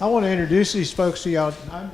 I want to introduce these folks to y'all. I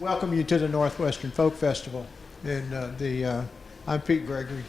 welcome you to the Northwestern Folk Festival. And I'm Pete Gregory,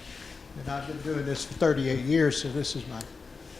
and I've been doing this for 38 years, so this is my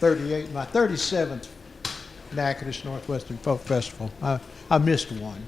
37th Natchitoches Northwestern Folk Festival. I missed one.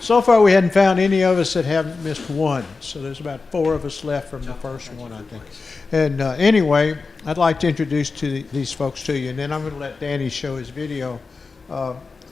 So far, we hadn't found any of us that haven't missed one. So there's about 4 of us left from the first one, I think. And anyway, I'd like to introduce these folks to you, and then I'm going to let Danny show his video.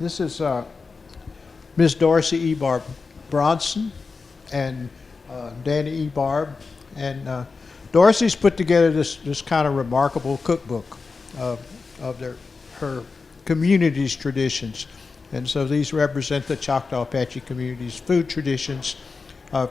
This is Miss Dorsey Ebarb Bronson and Danny Ebarb. And Dorsey's put together this kind of remarkable cookbook of her community's traditions. And so these represent the Choctaw Apache community's food traditions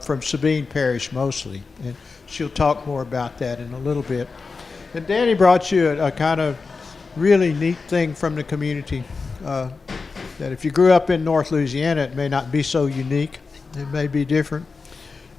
from Sabine Parish mostly. And she'll talk more about that in a little bit. And Danny brought you a kind of really neat thing from the community that if you grew up in North Louisiana, it may not be so unique. It may be different.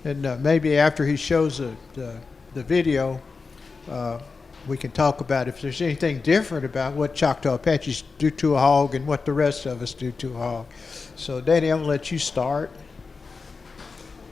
And maybe after he shows the video, we can talk about if there's anything different about what Choctaw Apaches do to a hog and what the rest of us do to a hog. So, Danny, I'm going to let you start.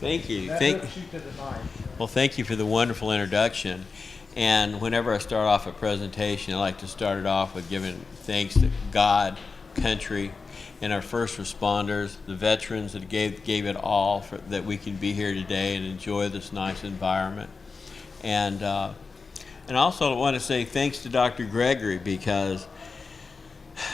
Thank you. Well, thank you for the wonderful introduction. And whenever I start off a presentation, I like to start it off with giving thanks to God, country, and our first responders, the veterans that gave it all that we can be here today and enjoy this nice environment. And also I want to say thanks to Dr. Gregory, because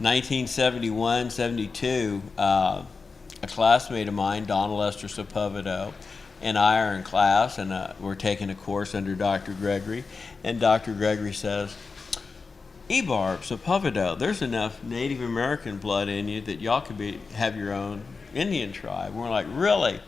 1971, 72, a classmate of mine, Donna Lester Sepulveda, and I are in class, and we're taking a course under Dr. Gregory, and Dr. Gregory says, Ebarb, Sepulveda, there's enough Native American blood in you that y'all could have your own Indian tribe. And we're like, really?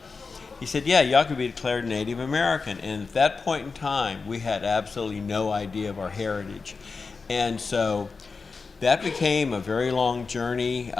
He said, yeah, y'all could be declared Native American. And at that point in time, we had absolutely no idea of our heritage. And so that became a very long journey.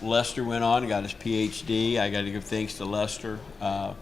Lester went on and got his PhD. I got to give thanks to Lester. And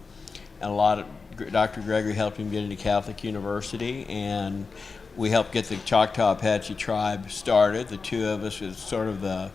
Dr. Gregory helped him get into Catholic University, and we helped get the Choctaw Apache tribe started. The two of us was sort of the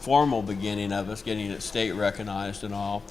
formal beginning of us, getting it state recognized and all.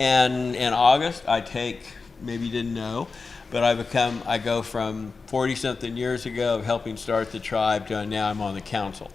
And in August, maybe you didn't know, but I go from 40-something years ago of helping start the tribe to now I'm on the council.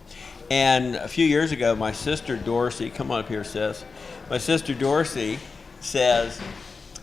And a few years ago, my sister Dorsey, come on up here, sis. My sister Dorsey says,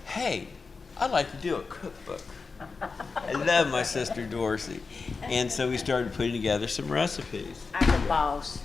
hey, I'd like to do a cookbook. I love my sister Dorsey. And so we started putting together some recipes. I'm the boss.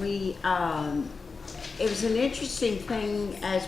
It was an interesting thing as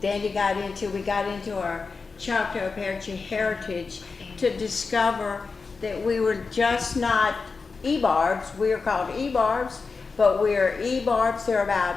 Danny got into our Choctaw Apache heritage to discover that we were just not Ebarbs. We are called Ebarbs, but we are Ebarbs. There are about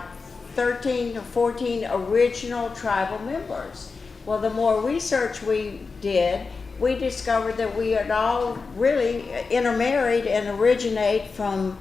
13 or 14 original tribal members. Well, the more research we did, we discovered that we had all really intermarried and originate from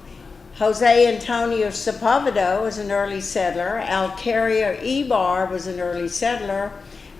Jose Antonio Sepulveda was an early settler. Altaria Ebarb was an early settler.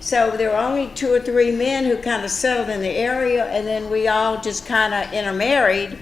So there were only 2 or 3 men who kind of settled in the area, and then we all just kind of intermarried.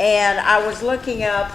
And I was looking up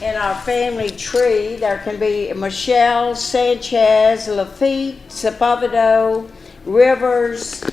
in our family tree, there can be Michelle, Sanchez, Lafitte, Sepulveda, Rivers,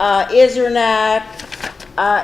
Isranak.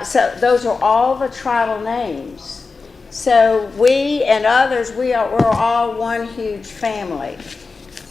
So those are all the tribal names. So we and others, we're all one huge family.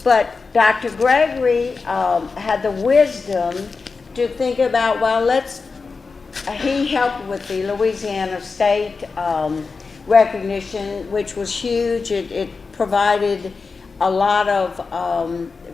But Dr. Gregory had the wisdom to think about, he helped with the Louisiana state recognition, which was huge. It provided a lot of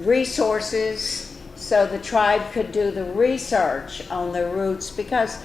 resources so the tribe could do the research on their roots, because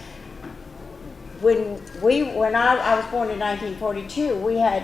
when I was born in 1942, we had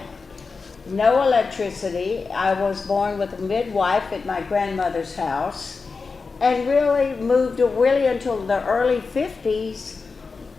no electricity. I was born with a midwife at my grandmother's house, and moved until the early 50s.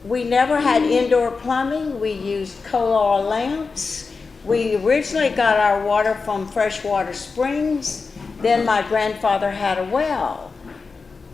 We never had indoor plumbing. We used coal oil lamps. We originally got our water from freshwater springs. Then my grandfather had a well.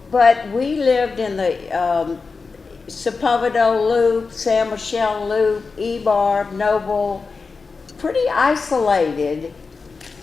But we lived in the Sepulveda Loop, San Michelle Loop, Ebarb, Noble, pretty isolated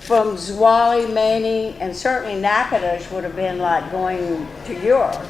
from Zwolle, Manning, and certainly Natchitoches would have been like going to Europe.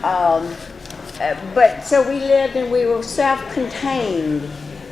But so we lived and we were self-contained.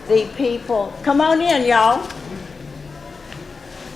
The people, come on in, y'all.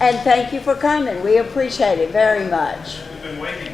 And thank you for coming. We appreciate it very much. We've been waiting.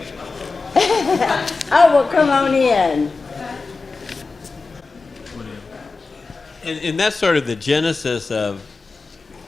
Oh, well, come on in. And that's sort of the genesis of.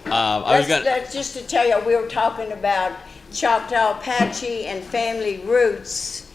I was going. That's just to tell you, we were talking about Choctaw Apache and family roots,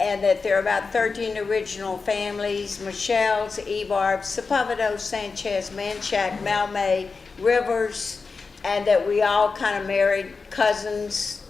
and that there are about 13 original families: Michelle's, Ebarb, Sepulveda, Sanchez, Manchac, Malmay, Rivers, and that we all kind of married cousins,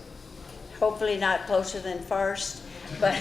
hopefully not closer than first, but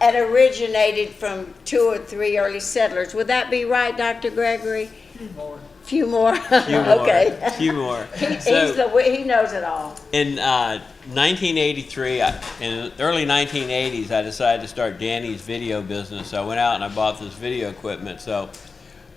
and originated from 2 or 3 early settlers. Would that be right, Dr. Gregory? Few more. Few more. Okay. Few more. He knows it all. In 1983, in the early 1980s, I decided to start Danny's video business. So I went out and I bought this video equipment. So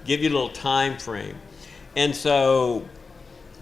give you a little time frame. And so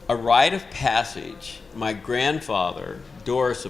a rite of passage, my grandfather, Dorsey,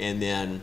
and then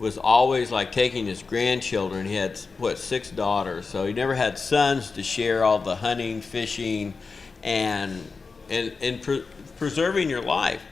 was always like taking his grandchildren. He had, 6 daughters. So he never had sons to share all the hunting, fishing, and preserving your life.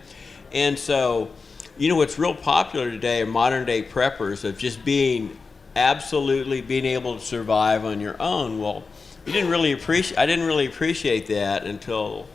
And so, what's real popular today are modern day preppers of just being able to survive on your own. Well, I didn't really appreciate that until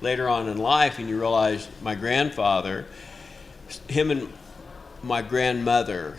later on in life, and you realize my grandfather, him and my grandmother,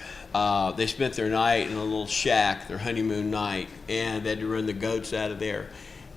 they spent their night in a little shack, their honeymoon night, and they had to run the goats out of there.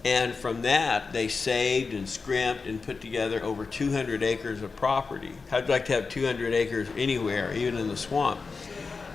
And from that, they saved and scrimped and put together over 200 acres of property. I'd like to have 200 acres anywhere, even in the swamp.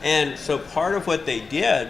And so part of what they did,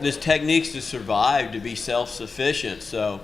this techniques to survive, to be self-sufficient. So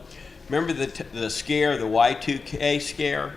remember the scare, the Y2K scare?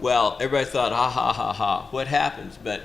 Well, everybody thought, ha, ha, ha, ha, what happens? But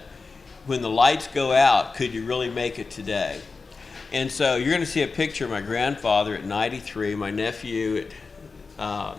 when the lights go out, could you really make it today? And so you're going to see a picture of my grandfather at 93, my nephew at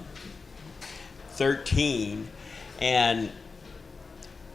13, and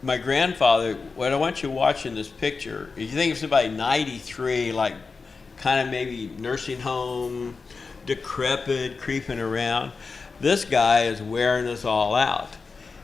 my grandfather, what I want you to watch in this picture, if you think of somebody 93, like kind of maybe nursing home, decrepit, creeping around, this guy is wearing us all out.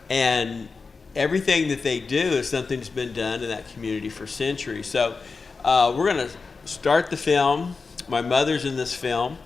And everything that they do is something that's been done in that community for centuries. So we're going to start the film. My mother's in this film.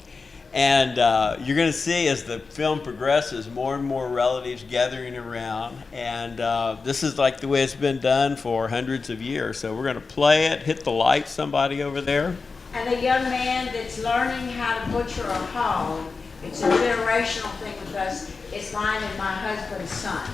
And you're going to see as the film progresses, more and more relatives gathering around. And this is like the way it's been done for hundreds of years. So we're going to play it, hit the light, somebody over there. And a young man that's learning how to butcher a hog, it's a generational thing with us, it's mine and my husband's son.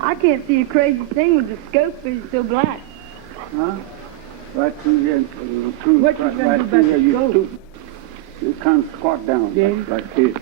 I can't see a crazy thing with the scope, but it's so black. Huh? Right through here, What you gonna do about the scope? You kind of squat down, Yeah. like this.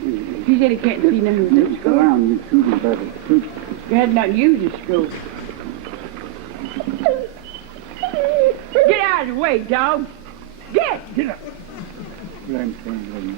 He said he can't see nothing with the Look scope. around, you shoot him better. Shoot. You had not used the scope. Get out of the way, dog. Get up. Let him stand with me.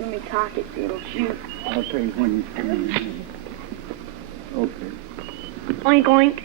Let me cock it so it'll shoot. I'll tell you when he's coming. Okay. Oink, oink.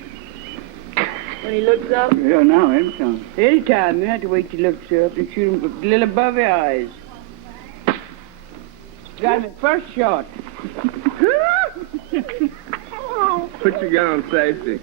When he looks up, Yeah, now, anytime. anytime, you have to wait till he looks up and shoot him a little above the eyes. Got him at first shot. Put your gun on safety.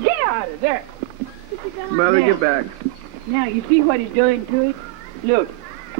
Get out of there. Mother, Now. get back. Now, you see what he's doing to it? Look.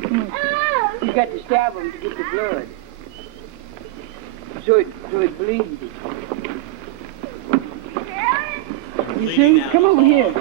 He's got to stab him to get the blood. So it bleeds. You see? Come over here.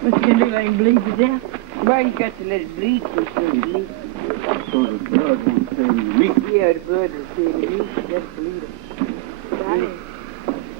What's he gonna do, let him bleed to death? Well, you got to let it bleed so it bleeds. So the blood won't stay in the meat. Yeah, the blood will stay in the meat. That's bleed.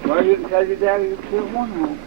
Why didn't tell your daddy you killed one?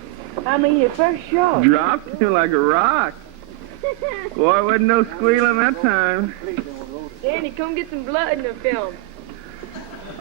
I mean, your first shot. Dropped him like a rock. Boy, wasn't no squealing that time. Danny, come get some blood in the film.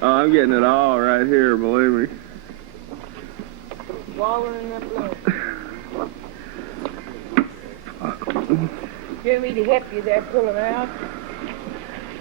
Oh, I'm getting it all right here, believe me. Wallowing in that blood. You want me to help you there, pull them out?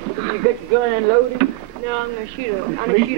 You got your gun unloaded? No, I'm gonna shoot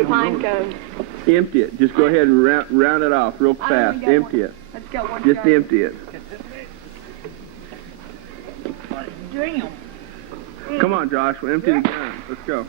a pine cone. Empty it. Just go ahead and round it off real fast. Empty it. Let's go one Just shot. empty it. Damn. Come on, Josh. We'll empty the gun. Let's go.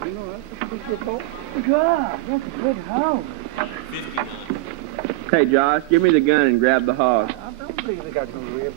Good job. That's a good home. Hey, Josh, give me the gun and grab the hog. I don't believe they got no ribs.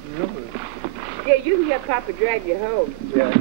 Yeah, you can help Papa drag you home. Yeah.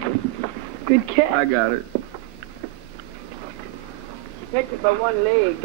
Good catch. I got it. Catch it by one leg.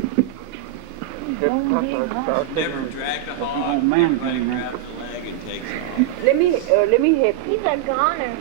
Never dragged a hog. Oh, man. Everybody grabs a leg and takes it. Let me help you. He's a goner.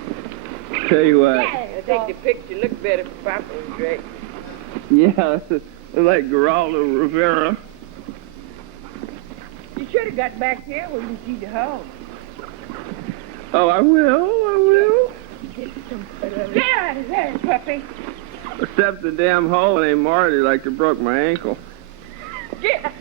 Tell you what. I think the picture look better for Papa and drag. Yeah, like Geraldo Rivera. You should have got back here when you see the home. Oh, I will. Get out of there, puppy. Except the damn hole named Marty like it broke my ankle. Get.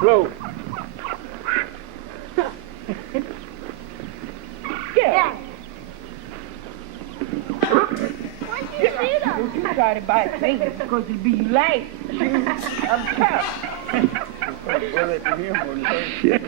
Blow. Get. Why'd you do that? Don't you try to bite me because it'll be late. I'm tough. Bullet in him when he Shit.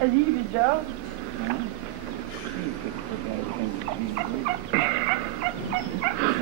As easy, Joe.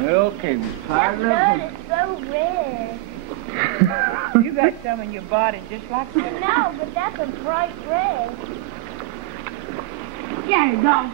Okay, we That tired blood of is so red. You got some in your body just like I that. know, but that's a bright red. Yeah, dog.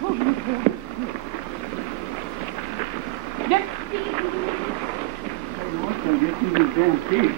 to get you this damn pig.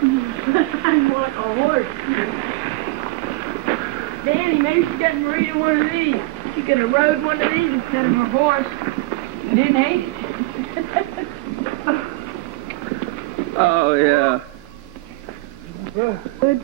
I want a horse. Danny, maybe she got Maria one of these. She could have rode one of these instead of her horse. And didn't hate it. Oh, yeah. Good.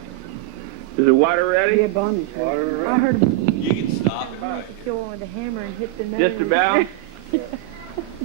Is the water ready? Yeah, Bonnie's Water I heard him You can stop it right kill one with a hammer and hit the nose. Just about?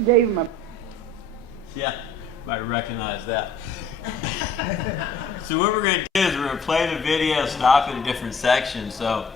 Gave him a... Yeah, might recognize that. So what we're going to do is we're going to play the video, stop in different sections. So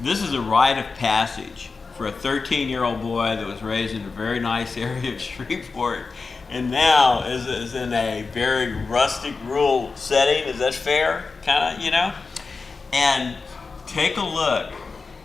this is a rite of passage for a 13-year-old boy that was raised in a very nice area of Shreveport and now is in a very rustic, rural setting. Is that fair? Kind of, you know? And take a look.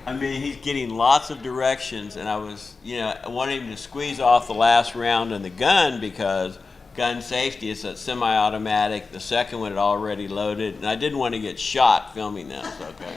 I mean, he's getting lots of directions, and I was, I wanted him to squeeze off the last round in the gun because gun safety is a semi-automatic. The second one had already loaded, and I didn't want to get shot filming this, okay?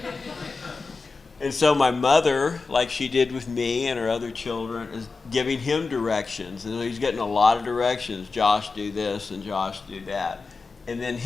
And so my mother, like she did with me and her other children, is giving him directions, and he's getting a lot of directions. Josh, do this, and Josh, do that. And then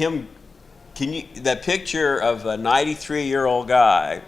that picture of a 93-year-old guy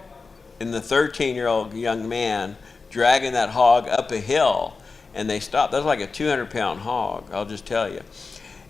and the 13-year-old young man dragging that hog up a hill, and they stopped. That's like a 200-pound hog, I'll just tell you.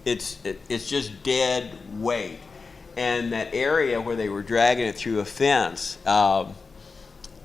It's just dead weight. And that area where they were dragging it through a fence,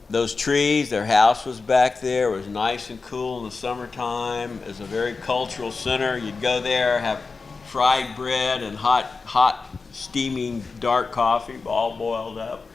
those trees, their house was back there. It was nice and cool in the summertime. It was a very cultural center. You'd go there, have fried bread and hot steaming dark coffee, all boiled up.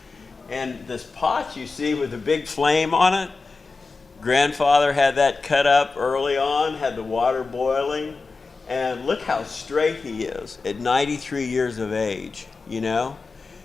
And this pot you see with the big flame on it, grandfather had that cut up early on, had the water boiling, and look how straight he is at 93 years of age,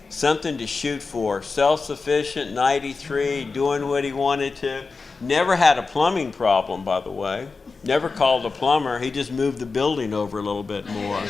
Something to shoot for. Self-sufficient, 93, doing what he wanted to. Never had a plumbing problem, by the way. Never called a plumber. He just moved the building over a little bit more.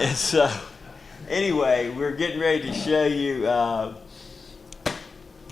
And so, anyway, we're getting ready to show you...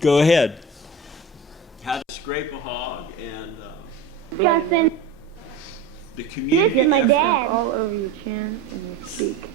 Go ahead. How to scrape a hog and Justin, the community. this is my dad. All over your chin and your cheek.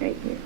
Right here.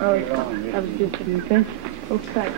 Oh, I was just okay. Okay.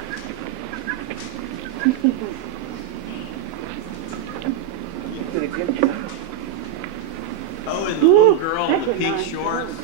Oh, and the little girl in the pink shorts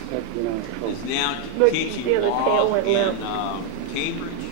is now teaching law in Cambridge.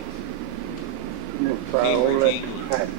Cambridge, England.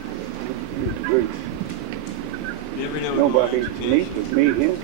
You never know Nobody what needs to meet him.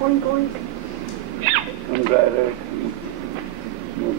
Oink, oink. I'm glad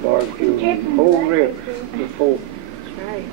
barbecue and whole ribs before, That's right.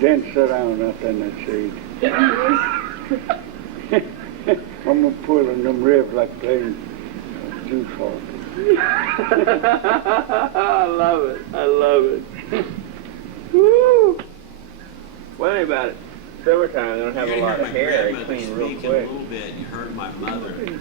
then sit down out there in that shade. I'm gonna pull on them ribs like playing juice hall. I love it. I love it. Woo! Well, about it. Summertime, they don't have a lot of hair. They clean real speak in quick. a little bit. You heard my mother. When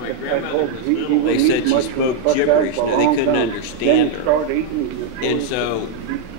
my That grandmother whole- was he little, they wouldn't said eat she much spoke but that gibberish. for a Now, they long couldn't time. understand Then he her. started eating the And food. so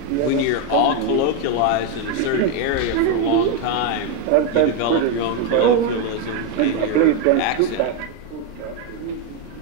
He had when a you're all tongue. colloquialized in a certain area for a long time, you develop your own colloquialism I and believe your them two accent. back.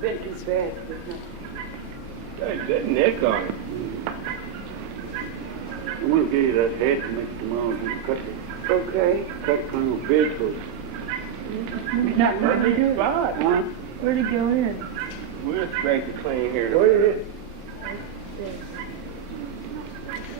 Been too fast. Got a good nick on it. I'm gonna give you that head to make tomorrow and cut it. Okay. Cut kind of vegetables. Not really do it. Spot. Huh? Where'd it go in? We'll scrape the clean here. What is it?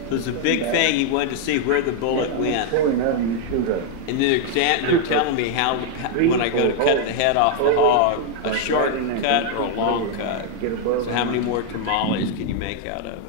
So it's a big thing. He wanted to see where the bullet went. Pulling out and you shoot up. And they're telling me how when I go to cut the head off the hog, a short cut or a long cut. Get above. So how many more tamales can you make out of it?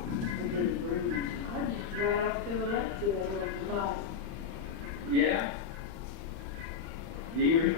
Yeah. You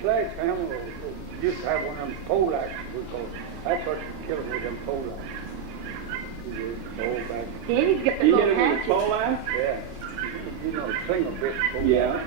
Sledgehammer, used to have one of them pole axes, we call it. That's what you kill them with, them pole axes. You just hold back. Danny's got the hit little it with a hatchet. pole axe? Yeah. You know, single bit pole. Yeah.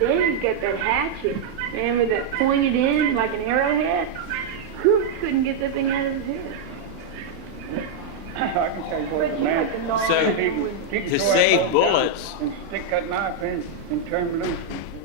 Danny's got that hatchet. Man, with that pointed in like an arrowhead. Whew, couldn't get that thing out of his head. I can tell you what the man. So he can to throw that save bone bullets, down and stick that knife in and turn loose.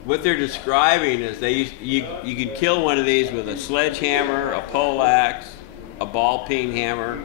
what they're describing is you can kill one of these with a sledgehammer, a pole axe, a ball peen hammer.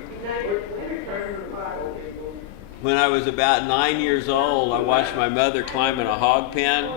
When I was about 9 years old, I watched my mother climb in a hog pen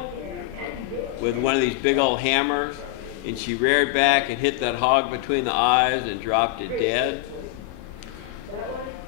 with one of these big old hammers, and she reared back and hit that hog between the eyes and dropped it dead.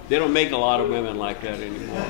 They don't make a lot of women like that anymore.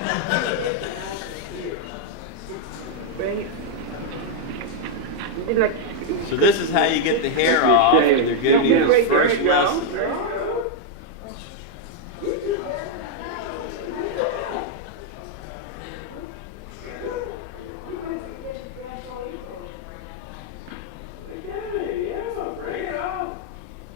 It's like, So this is how you get the hair off, and they're giving you this first lesson.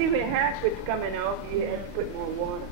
see when hair quits coming off, you have to put more water.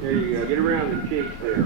There you go. Get around the cheeks there.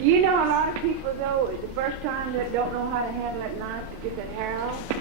You know, a lot of people though, it's the first time they don't know how to handle that knife to get that hair off.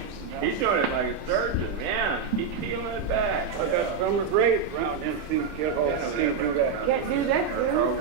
He's doing it like a surgeon. Yeah. He's peeling it back. I got some raised around them, see, kill all, see, do that. Can't do that, girl.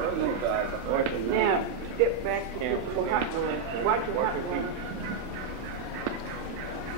Now, step back to hot water. Watch your hot water.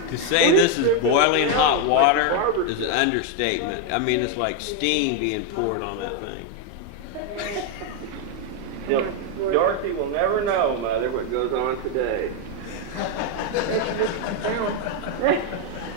To say this is boiling hot water is an understatement. I mean, it's like steam being poured on that thing. Yep. Dorsey will never know, Mother, what goes on today.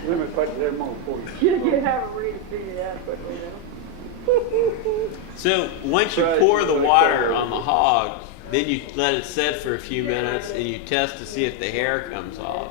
Women put their more for you. You haven't really figured out what we know. So once you pour the water on the hog, then you let it set for a few minutes and you test to see if the hair comes off.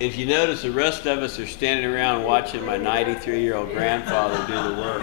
If you notice, the rest of us are standing around watching my 93-year-old grandfather do the work.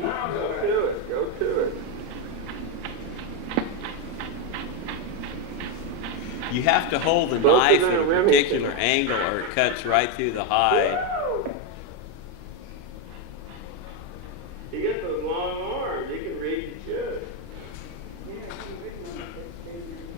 Go to it. Go to it. You have to hold the Both knife of at them a are particular angle or it cuts right through the hide. He gets those long arms. He can reach and shoot.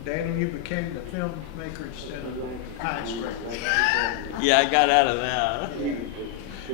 Daniel, you became the filmmaker instead of the high scraper. Yeah, I got out of that.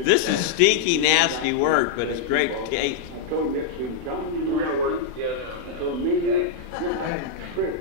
This is stinky, nasty work, but it's great taste. We're gonna work together. So me, Chris,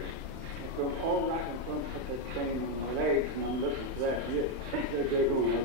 so all night I'm going to put that thing on my legs and I'm looking for that. Yeah, they're going to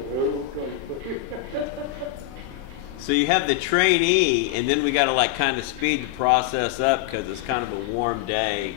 So you have the trainee, and then we got to like kind of speed the process up because it's kind of a warm day.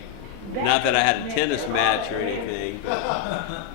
Not that I had a tennis match or anything, but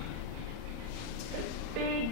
Big.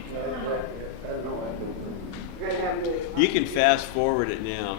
you can fast forward it now.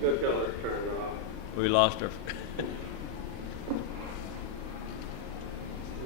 Go tell her to turn it off. We lost our.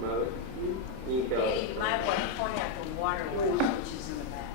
Mother, you can tell her. You might want to point out the water well, which is in the back.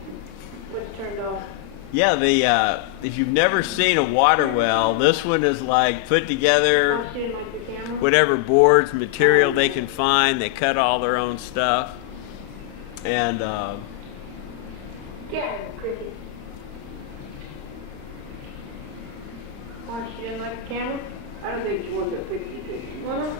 What's turned off? Yeah, if you've never seen a water well, this one is like put together Watch it like the camera. whatever boards, material they can find. They cut all their own stuff. And Get it, cricket. Watch it like the camera. I don't think she wants a 50-50. Well,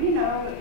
You know.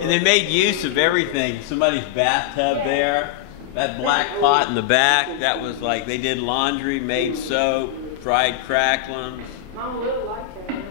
and they made use of everything. Somebody's bathtub there, that black pot in the back, that was like they did laundry, made soap, fried cracklings. Mama will like that.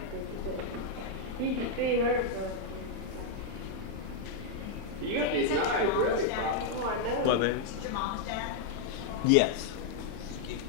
You can see her. You got these knives ready, Pop. Oh, I know. What, baby? Is it your mom's dad? Yes.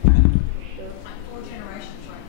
Like 4 generations right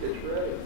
here. It's ready.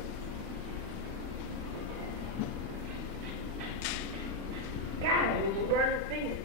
God, it will burn her finger.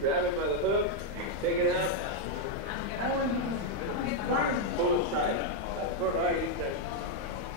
Grab it by the hook, pick it up, pull it tight.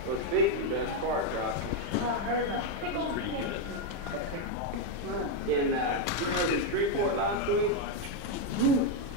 Well, speak the best part, Rock. Pretty good. In, you know, this Shreveport last week,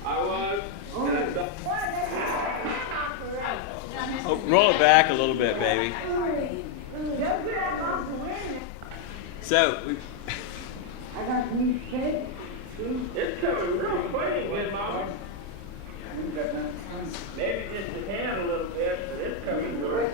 I was, and I saw. Oh, roll it back a little bit, baby. So, I got new steak. It's coming real quick, good mama. Maybe just the hand a little bit, but it's coming good.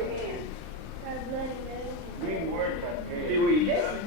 Green words up here. See where you got it?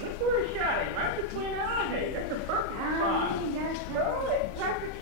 Look where it shot him, right between the eyes. That's a perfect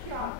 spot.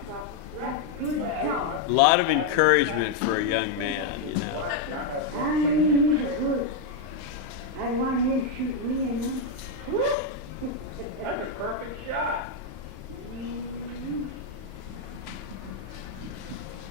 a lot of encouragement for a young man, you know. I want him to shoot me and That's a perfect shot.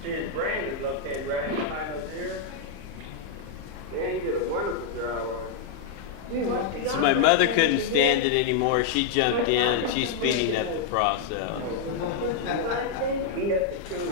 See, his brain is located right behind those ears. Man, you did a wonderful job on it. So my mother couldn't stand it anymore. She jumped in and she's speeding up the process. He had to chew it.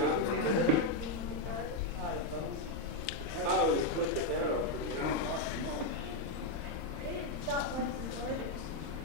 Oh, we put it down.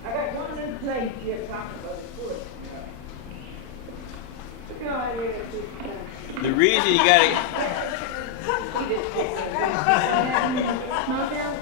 I got one little place here talking about the foot. Go out here and do that. The reason you gotta, Smell down?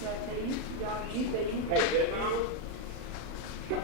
So I tell you, y'all, you say you. Hey, good mama?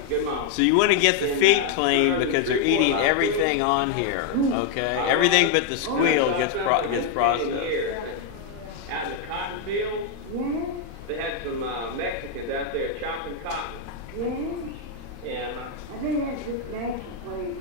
Good mama. so you want to get the feet clean because they're eating everything on here, okay? Everything but the squeal gets processed. Out in the cotton field, they had some Mexicans out there chopping cotton. And I think that's good bag for you.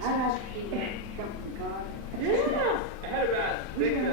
I'd like to see that something called. Yeah. I had about 6 of them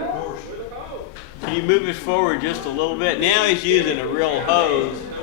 with a hose. Can you move it forward just a little bit? Now he's using a real hose. I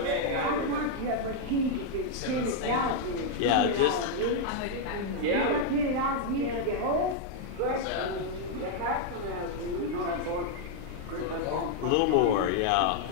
want you to proceed to get it out here. Yeah, just I moved it back. Yeah. Get it out here to get home. a little more, yeah.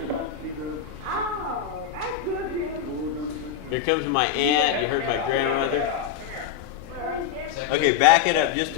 Oh, that's good. Here comes my aunt. You heard my grandmother. Okay, back it up just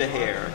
a hair.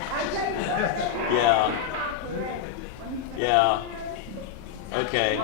Yeah. Yeah. Okay.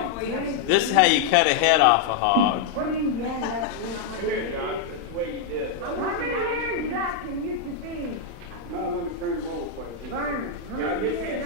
This is how you cut a head off a hog. Here, John, this is the way you did it. How many years back can you be? Learn. Yeah, I get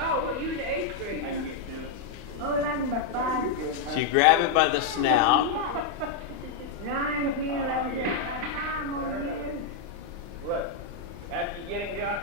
Oh, well, you in the 8th grade. Oh, that's my five. So you grab it by the snout. 9, 10, 11, 12. What? After you get it, John?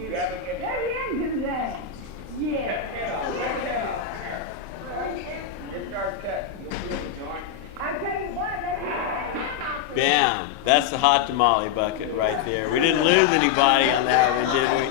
You grab it, get Let him do that. Yeah. Just start cutting. You'll see the joint. I tell you what, Bam. That's the hot tamale bucket right there. We didn't lose anybody on that one, did we?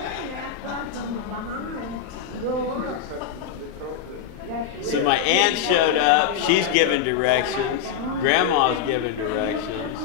So my aunt showed up. She's giving directions. Grandma's giving directions.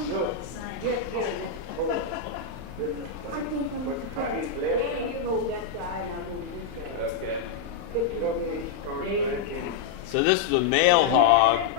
So this is a male hog.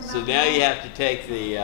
So now you have to take the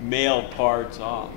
male parts off.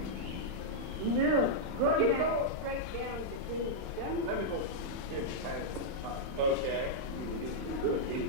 Okay.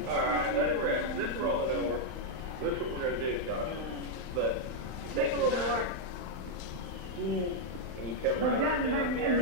Alright, let it rest. Let's roll it over. That's what we're gonna do, Josh. But take a little more. And you come right down here.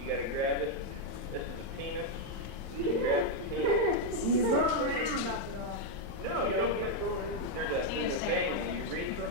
You gotta grab it. This is the penis. You grab the penis. No, you don't get there's a vein in the urethra.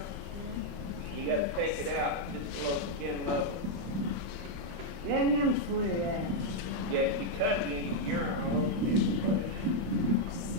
You gotta take it out just below skin level. Yeah, if you cut, you need urine all over the place.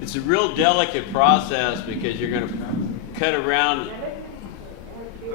It's a real delicate process because you're going to cut around. You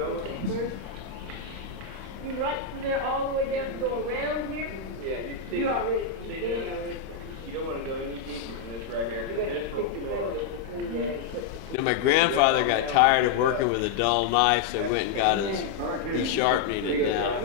right from there all the way down to go around here? Yeah, you already see this? You don't want to go any deeper than this right here. This will You know, my grandfather got tired of working with a dull knife, so he went and got he's sharpening it now.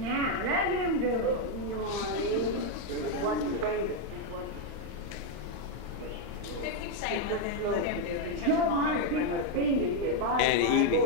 Now, let him do it. Keep saying, let him do it. Come on. And Evie.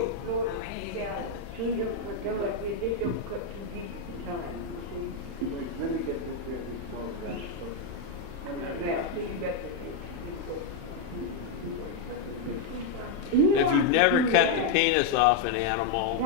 If you've never cut the penis off an animal,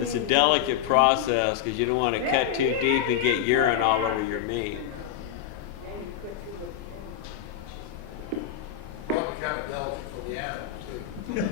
it's a delicate process because you don't want to cut too deep and get urine all over your meat. Probably kind of delicate for the animal too. Not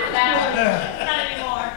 for that one. Not anymore.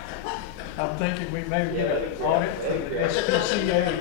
I'm thinking we maybe get an audit from the SPCA.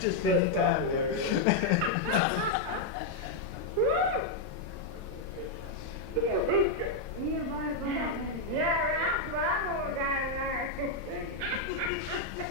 Just any time there.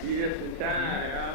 You just in time, huh?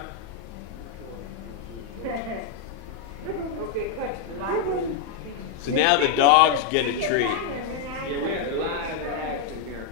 So now the dogs get a treat. Yeah, we have the line of action here.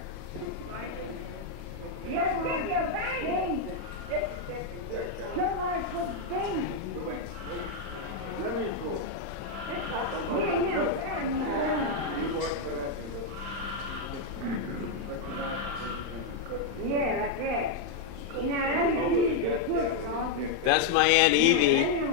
That's my Aunt Evie,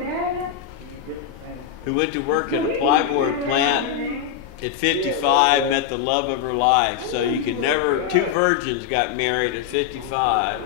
who went to work at a plywood plant at 55, met the love of her life. So you can never, two virgins got married at 55.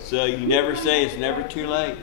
So you never say it's never too late.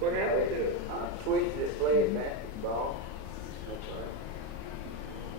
What happened to it? Sweet that play basketball.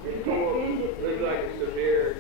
It's looks like a severe.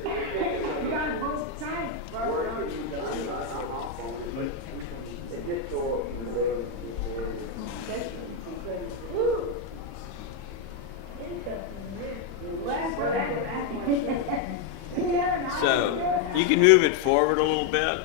So you can move it forward a little bit.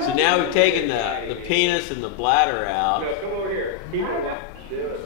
So now we've taken the penis and the bladder out. No, come over here. Keep it up. Do it.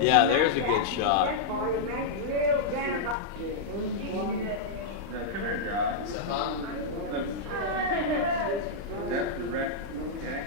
Yeah, there's a good shot. Now, come here, guys. That's correct. Okay.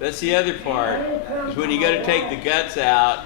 That's the other part, is when you go to take the guts out,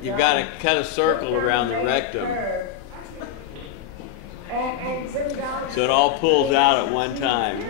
you've got to cut a circle around the rectum. So it all pulls out at one time.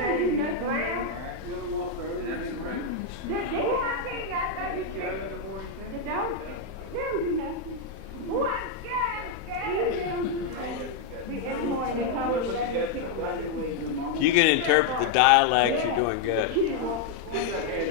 If you can interpret the dialect, you're doing good.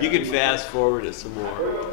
You can fast forward it some more.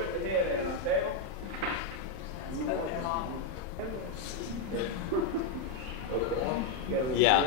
Yeah.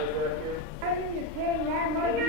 I didn't tell that much.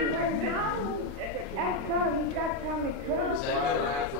That's cause he got some trouble. Is that good or bad for?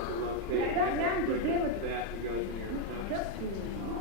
It got nothing to do with That goes in your, it.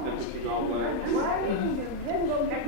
that's what you call black. Why didn't you then go get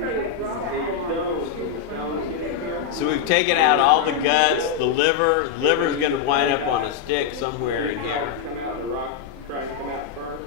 So we've taken out all the guts, the liver. The liver's going to wind up on a stick somewhere in here. Come out, the rock tries to come out first,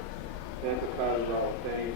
that's what causes all the pain.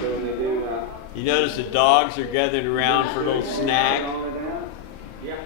So when they do, You notice the dogs are gathered around for a little snack. yeah,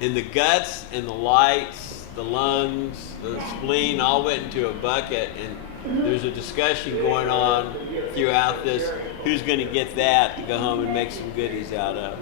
And the guts and the lights, the lungs, the spleen all went into a bucket, and there's a discussion going on throughout this, who's going to get that to go home and make some goodies out of.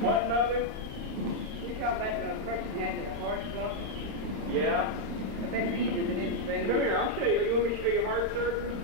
What, mother? You talk about the person had the heart stuff. Yeah. I bet he did it. Come here, I'll show you. You want me to show you heart surgery?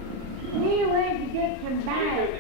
He went to get some bags.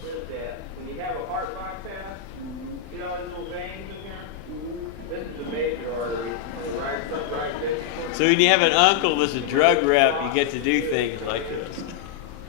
What is that? When you have a heart bypass, you know these little veins in here? This is the major artery, right there. So when you have an uncle that's a drug rep, you get to do things like this.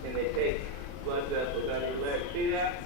And they take blood vessels out of your leg. See that?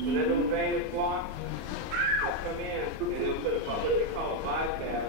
When that little vein is blocked, they'll come in and they'll put what they call a bypass,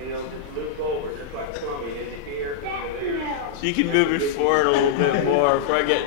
and they'll just loop over just like plumbing in here and there. So you can move it forward a little bit more before I get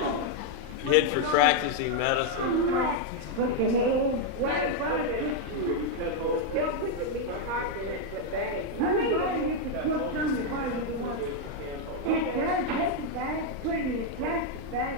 hit for practicing medicine.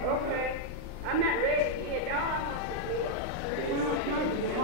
Okay. I'm not ready yet, dog.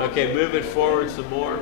Okay, move it forward some more.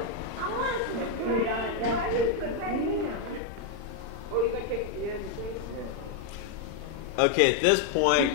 Okay, at this point,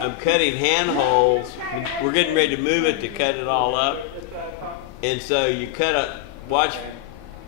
I'm cutting handholds. We're getting ready to move it to cut it all up. And so you watch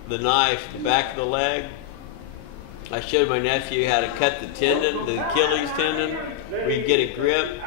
the knife, the back of the leg. I showed my nephew how to cut the tendon, the Achilles tendon, where you get a grip.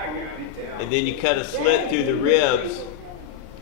And then you cut a slit through the ribs,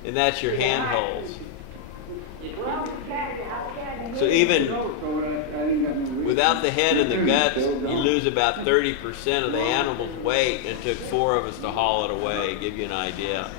and that's your handholds. So even without the head and the guts, you lose about 30% of the animal's weight, and it took 4 of us to haul it away, give you an idea.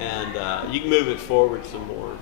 And you can move it forward some more.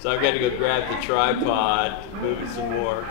So I've got to go grab the tripod, move it some more.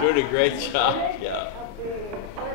Doing a great job, yeah.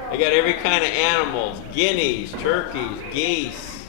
I got every kind of animals, guineas, turkeys, geese.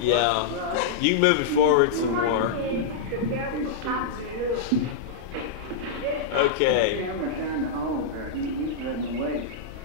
Yeah, you can move it forward some more. Okay.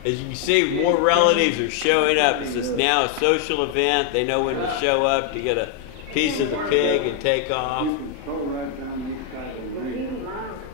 As you can see, more relatives are showing up. It's just now a social event. They know when to show up to get a piece of the pig and take off.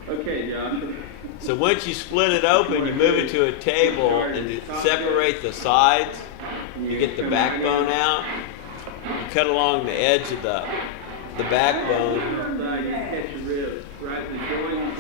Okay, Josh. So once you split it open, you move it to a table and you separate the sides. You get the backbone out. You cut along the edge of the backbone. You catch your ribs, right in the joint.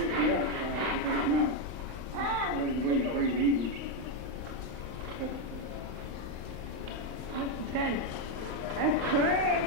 That's great.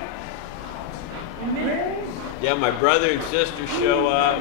Yeah, my brother and sister show up.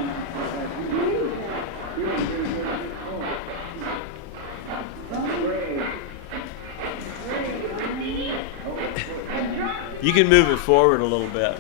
You can move it forward a little bit.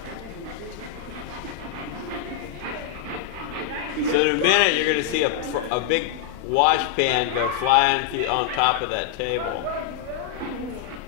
So in a minute, you're going to see a big wash pan go flying on top of that table.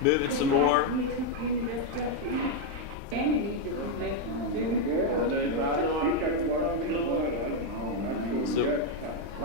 Move it some more.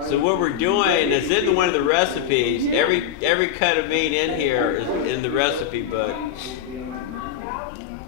So what we're doing is in one of the recipes, every cut of meat in here is in the recipe book.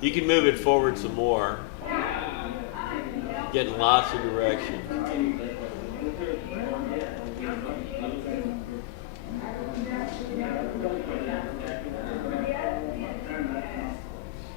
You can move it forward some more. Getting lots of direction.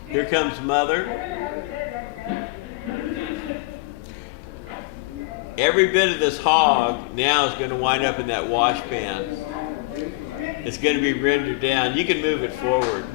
Here comes Mother. every bit of this hog now is going to wind up in that wash pan. It's going to be rendered down. You can move it forward.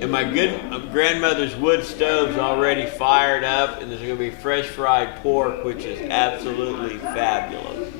And my good grandmother's wood stove's already fired up, and there's going to be fresh fried pork, which is absolutely fabulous.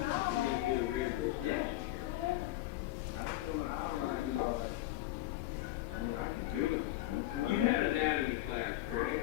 You had an anatomy class, Greg.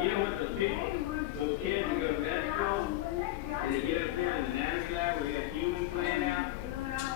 You know what those kids who go to med school, and they get up there in the anatomy lab where you got humans playing out,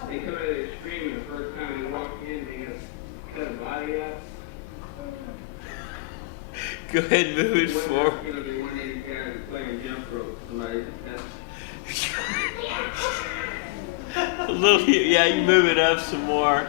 they come out there screaming the first time they walk in, they gotta cut a body up. Go ahead and move it forward. You know, they one of these guys that's playing jump rope. Somebody A little, yeah, you move it up some more.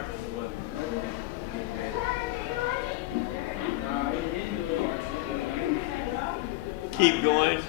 Keep going.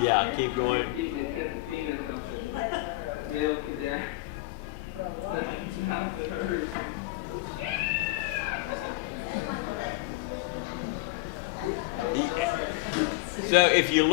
Yeah, keep going. So if you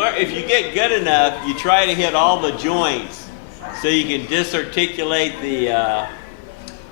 get good enough, you try to hit all the joints, so you can disarticulate the,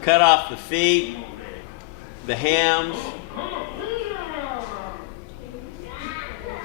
cut off the feet, the hams.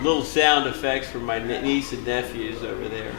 Little sound effects for my niece and nephews over there.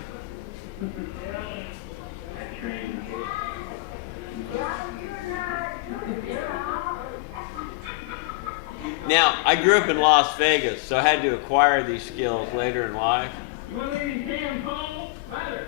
Now, I grew up in Las Vegas, so I had to acquire these skills later in life. You want to leave his ham cold? Mother.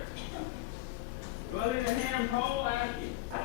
You want to leave the ham cold? Ask you.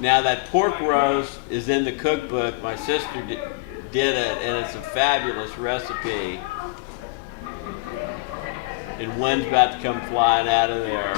Now, that pork roast is in the cookbook. My sister did it, and it's a fabulous recipe. And one's about to come flying out of there.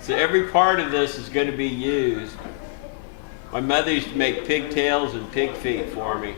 So every part of this is going to be used. My mother used to make pigtails and pig feet for me.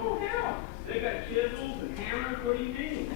Oh, hell. They got chisels and hammers. What do you need?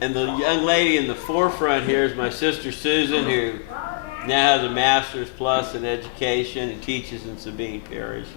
And the young lady in the forefront here is my sister Susan, who now has a master's plus in education and teaches in Sabine Parish.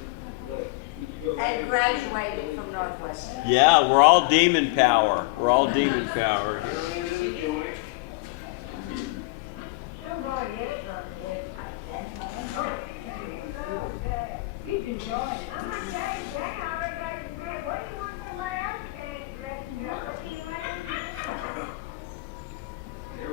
And graduated from Northwestern. Yeah, we're all demon power. We're all demon power here.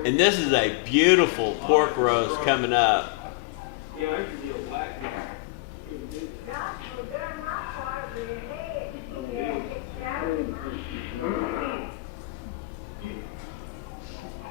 And this is a beautiful pork roast coming up.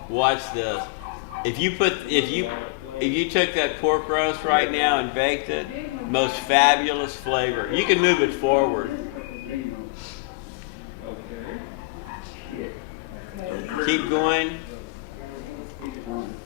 Watch this. If you took that pork roast right now and baked it, most fabulous flavor. You can move it forward. Keep going.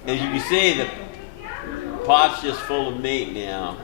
As you can see, the pot's just full of meat now.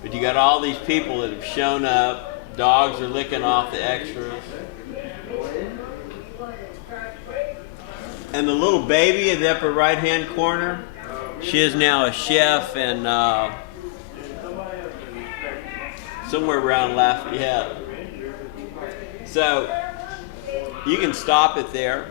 But you got all these people that have shown up. Dogs are licking off the extras. And the little baby in the upper right-hand corner, she is now a chef in somewhere around Lafayette. So you can stop it there.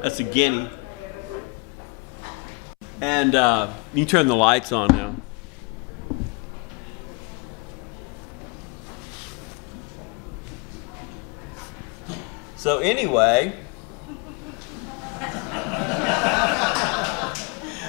That's a guinea. And you can turn the lights on now. So anyway,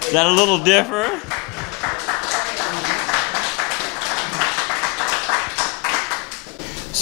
is that a little different?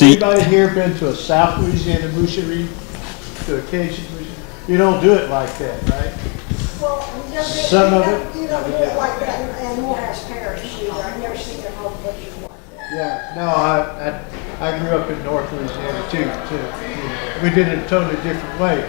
Anybody here been to a South Louisiana boucherie? To a Cajun boucherie? You don't do it like that, right? Well, Some of it? You don't do it like that in Morehouse Parish either. I've never seen their whole butcher like that. Yeah, no, I grew up in North Louisiana too. You know, we did it a totally different way.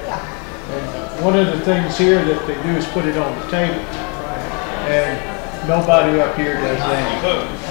And one of the things here that they do is put it on the table. And nobody up here does that.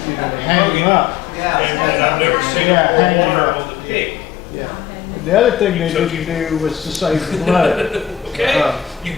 You know, they hang them up. And I've never seen hang a them water up. on the pig. Yeah. And the other thing they didn't do was to save the blood. Okay,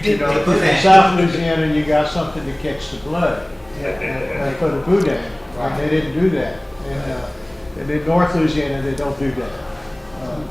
You know, in South Louisiana, you got something to catch the blood for the boudin, and they didn't do that. And in North Louisiana, they don't do that.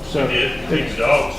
So Feed the dogs.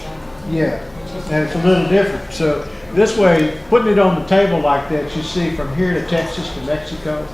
yeah, and it's a little different. So this way, putting it on the table like that, you see from here to Texas to Mexico,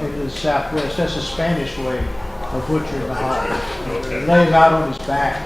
into the Southwest, that's a Spanish way of butchering the hog. They lay him out on his back,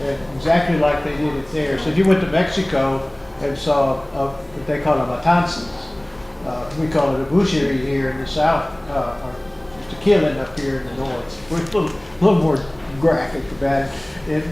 and exactly like they did it there. So if you went to Mexico and saw what they call a matanzas, we call it a butchery here in the South, or just a killing up here in the North. We're a little more graphic about it.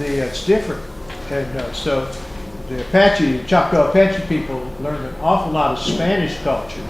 It's different. And so the Choctaw Apache people learned an awful lot of Spanish culture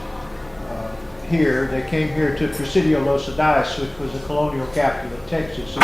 here. They came here to Presidio Los Adayas, which was the colonial capital of Texas,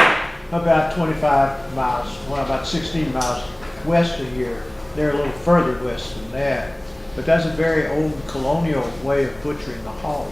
about 25 miles, well, about 16 miles west of here. They're a little further west than that. But that's a very old colonial way of butchering the hog.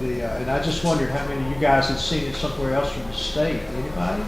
And I just wondered how many of you guys had seen it somewhere else from the state. Anybody?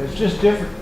It's just different.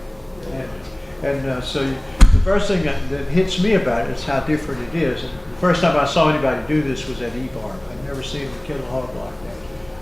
So the first thing that hits me about it is how different it is. And the first time I saw anybody do this was at Ebarb. I'd never seen them kill a hog like that.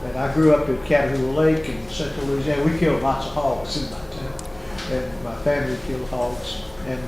And I grew up at Catahoula Lake in central Louisiana. We killed lots of hogs in my town. And my family killed hogs. And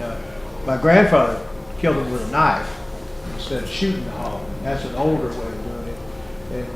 my grandfather killed them with a knife instead of shooting the hog. That's an older way of doing it. And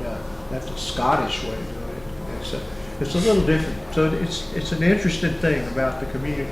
that's a Scottish way of doing it. It's a little different. So it's an interesting thing about the community.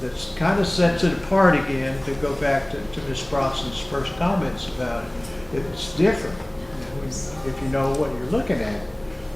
That kind of sets it apart again, to go back to Ms. Bronson's first comments about it. It's different. If you know what you're looking at,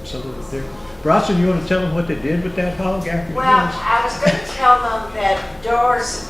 it's a little different. Bronson, you want to tell them what they did with that hog after you Well, I was going to tell them that Dorsey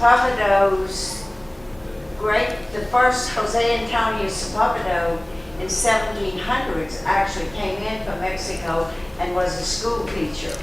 the first Jose Antonio Sepulvedo in 1700s actually came in from Mexico and was a school teacher.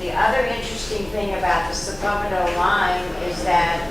The other interesting thing about the Sepulvedo line is that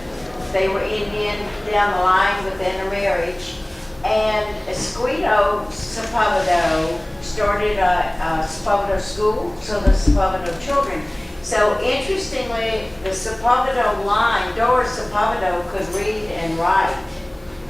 they were Indian down the line with intermarriage, and Esquito Sepulvedo started a Sepulvedo school, so the Sepulvedo children. So interestingly, the Sepulvedo line, Doris Sepulvedo could read and write,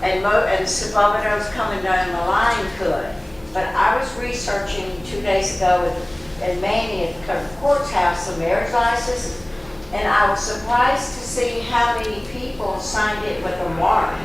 and Sepulvedos coming down the line could. But I was researching 2 days ago in Manny at the courthouse a marriage license, and I was surprised to see how many people signed it with a mark.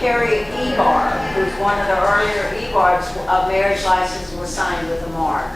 Carrie Ebarb, who's one of the earlier Ebarbs, a marriage license was signed with a mark.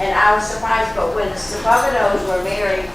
And I was surprised, but when the Sepulvedos were married,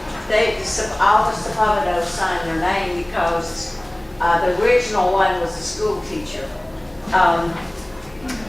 all the Sepulvedos signed their name because the original one was a school teacher.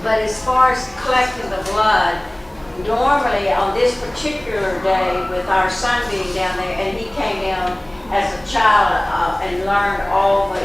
But as far as collecting the blood, normally on this particular day, with our son being down there, and he came down as a child and learned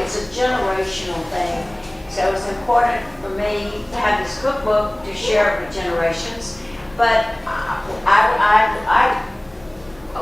it's a generational thing. So it's important for me to have this cookbook to share with generations. But I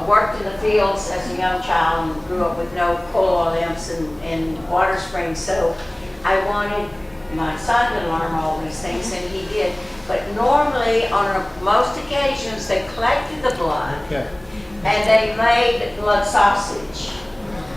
worked in the fields as a young child and grew up with no coal oil lamps and water springs, so I wanted my son to learn all these things, and he did. But normally, on most occasions, they collected the blood, and they made blood sausage.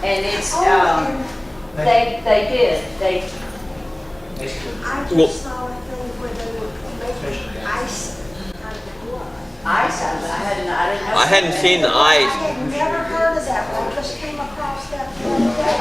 And it's, they did. I just saw a thing where they were making ice out of the blood. Ice out of it. I didn't know. I hadn't seen the I ice. had never heard of that, but I just came across that the other day.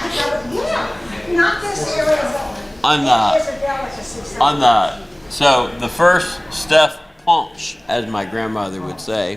I thought, yeah, not this area, but it is a delicacy. So the first stuffed punch, as my grandmother would say,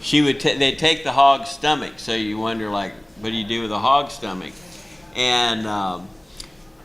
they'd take the hog's stomach. So you wonder, like, what do you do with a hog's stomach? And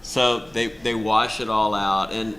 so they wash it all out. And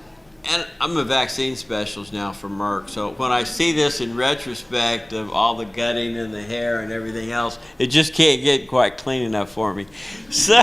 I'm a vaccine specialist now for Merck. So when I see this in retrospect of all the gutting and the hair and everything else, it just can't get quite clean enough for me. So.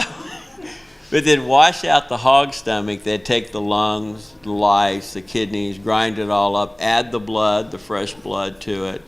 But they'd wash out the hog stomach, they'd take the lungs, the lice, the kidneys, grind it all up, add the blood, the fresh blood to it,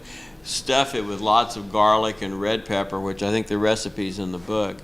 stuff it with lots of garlic and red pepper, which I think the recipe's in the book.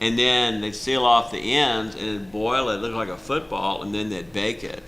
And then they'd seal off the ends and they'd boil it, look like a football, and then they'd bake it.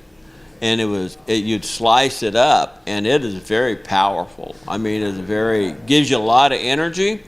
And you'd slice it up, and it is very powerful. I mean, gives you a lot of energy.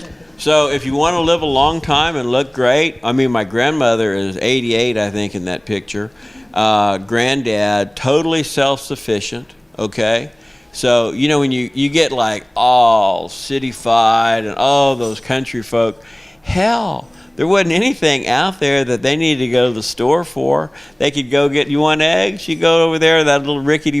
So if you want to live a long time and look great, I mean, my grandmother is 88, I think, in that picture. Granddad, totally self-sufficient, okay? So, you know, when you get like all city-fied and all those country folk, hell, there wasn't anything out there that they needed to go to the store for. They could go get, you want eggs? You go over there to that little rickety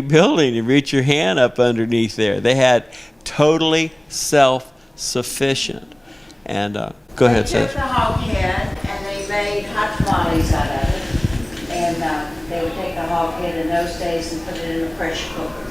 building and reach your hand up underneath there. They had totally self-sufficient. And go ahead, They took Seth. the hog head and they made hot tamales out of it. And they would take the hog head in those days and put it in a pressure cooker.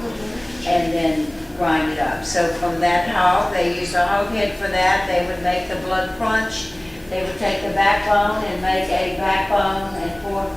And then grind it up. So from that hog, they used a hog head for that. They would make the blood crunch. They would take the backbone and make a backbone and pork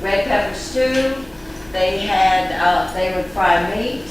red pepper stew. They would fry meat.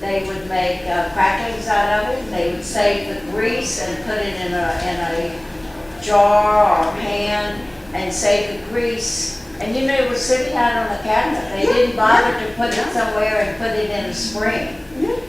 They would make cracklings out of it. They would save the grease and put it in a jar or pan and save the grease. And you know, it was sitting out on the cabinet. They didn't bother to put it somewhere and put it in a spring.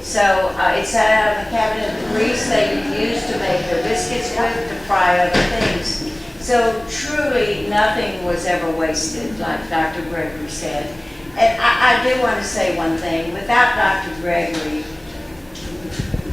So it sat out of the cabinet. The grease they used to make their biscuits with, to fry other things. So truly nothing was ever wasted, like Dr. Gregory said. And I do want to say one thing. Without Dr. Gregory,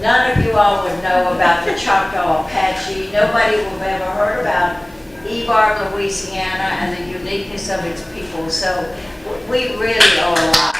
none of you all would know about the Choctaw Apache. Nobody will have ever heard about Ebarb, Louisiana, and the uniqueness of its people. So we really owe a lot.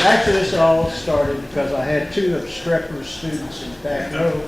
Actually, this all started because I had two obstreperous students in back row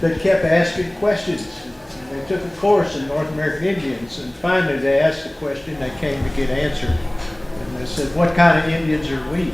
that kept asking questions. They took a course in North American Indians, and finally they asked the question they came to get answered. And they said, "What kind of Indians are we?"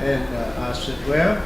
And I said, "Well,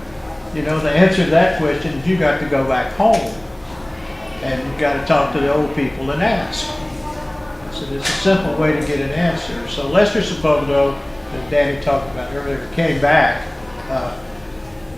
you know, the answer to that question is you got to go back home and you got to talk to the old people and ask." I said, "It's a simple way to get an answer." So Lester Sepulveda, that Danny talked about earlier, came back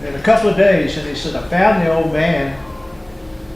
in a couple of days, and he said, "I found the old man,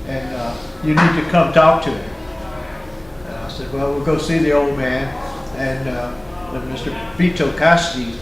and you need to come talk to him." And I said, "Well, we'll go see the old man," and Mr. Beto Cassidy.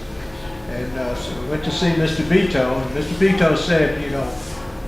And so we went to see Mr. Beto, and Mr. Beto said, "You know,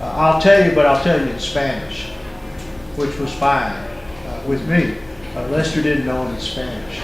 I'll tell you, but I'll tell you in Spanish," which was fine with me. Lester didn't know him in Spanish.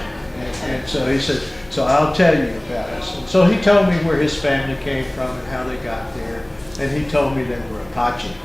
And so he said, "So I'll tell you about us." And so he told me where his family came from and how they got there. And he told me they were Apache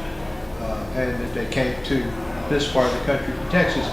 and that they came to this part of the country from Texas.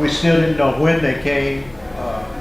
We still didn't know when they came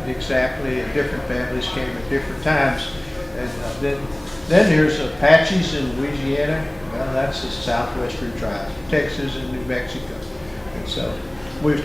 exactly, and different families came at different times. And then there's Apaches in Louisiana. Well, that's the southwestern tribes, Texas and New Mexico. And so we've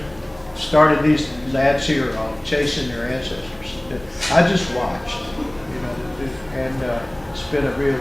started these lads here off chasing their ancestors. I just watched, you know, and it's been a real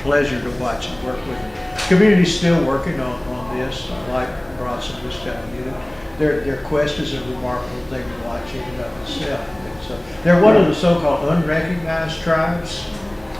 pleasure to watch and work with them. The community's still working on this, like Bronson was telling you. Their quest is a remarkable thing to watch in and of itself. And so they're one of the so-called unrecognized tribes.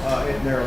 And there are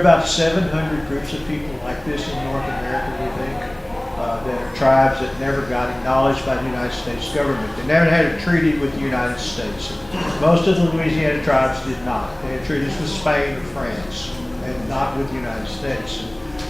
about 700 groups of people like this in North America, we think. That are tribes that never got acknowledged by the United States government. They never had a treaty with the United States. Most of the Louisiana tribes did not. They had treaties with Spain or France, and not with the United States.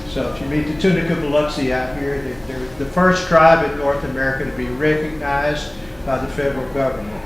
So if you meet the Tunica Biloxi out here, they're the first tribe in North America to be recognized by the federal government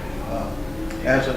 as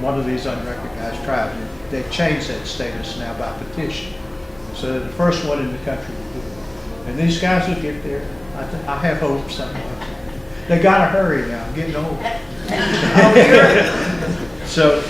one of these unrecognized tribes. They've changed that status now by petition. So they're the first one in the country to do it. And these guys will get there. I have hope someday. They gotta hurry now. I'm getting old. So,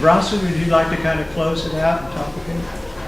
Bronson, would you like to kind of close it out and talk again?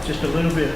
Just a little bit.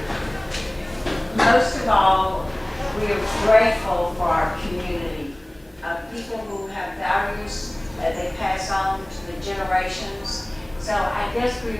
Most of all, we are grateful for our community of people who have values that they pass on to the generations. So I guess we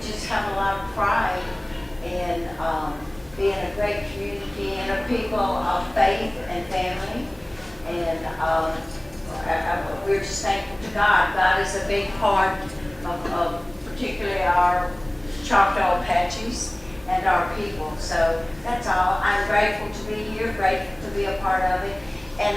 just have a lot of pride in being a great community and a people of faith and family. And we're just thankful to God. God is a big part of particularly our Choctaw Apaches and our people. So that's all. I'm grateful to be here, grateful to be a part of it. And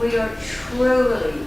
we are truly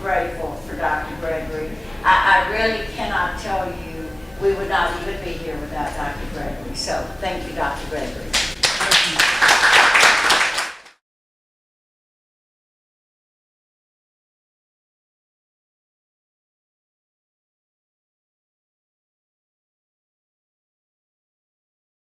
grateful for Dr. Gregory. I really cannot tell you, we would not even be here without Dr. Gregory. So thank you, Dr. Gregory.